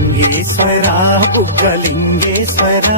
లింగేశ్వర బుగ్గలింగేశ్వర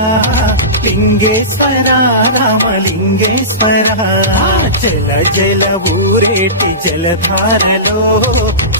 లింగేశ్వర రామలింగేశ్వర జల జల ఊరేటి జలధారలో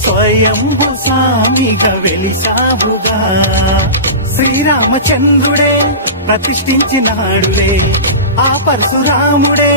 స్వయంభు స్వామిగా వెలిసావుగా శ్రీరామచంద్రుడే ప్రతిష్ఠించినాడులే ఆ పరశురాముడే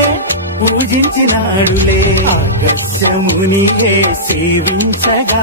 పూజించినాడులే ఆగస్యమునియే సేవించగా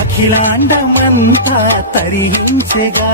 అఖిలాండమంతా తరించగా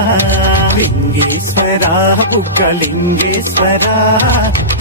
లింగేశ్వర బుగ్గలింగేశ్వర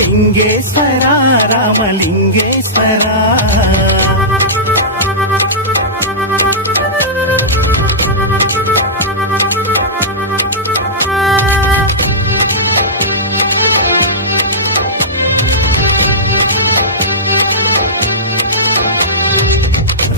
లింగేశ్వర రామలింగేశ్వర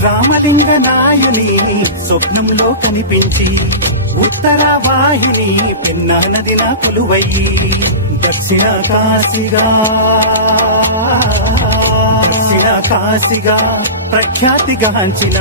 రామలింగ నాయుని స్వప్నంలో కనిపించి ఉత్తర వాయుని పెన్నా నదిన కొలువయ్యి దక్షిణ కాశీగా ప్రఖ్యాతిగాంచిన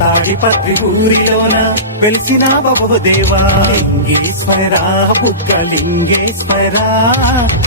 తాడిపత్రి ఊరిలోన వెలిసిన బహుదేవా లింగేశ్వర బుగ్గలింగేశ్వర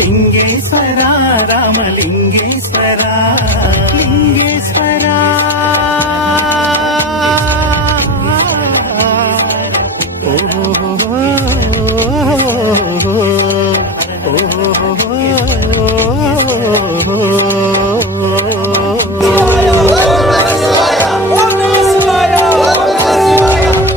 లింగేశ్వర రామలింగేశ్వర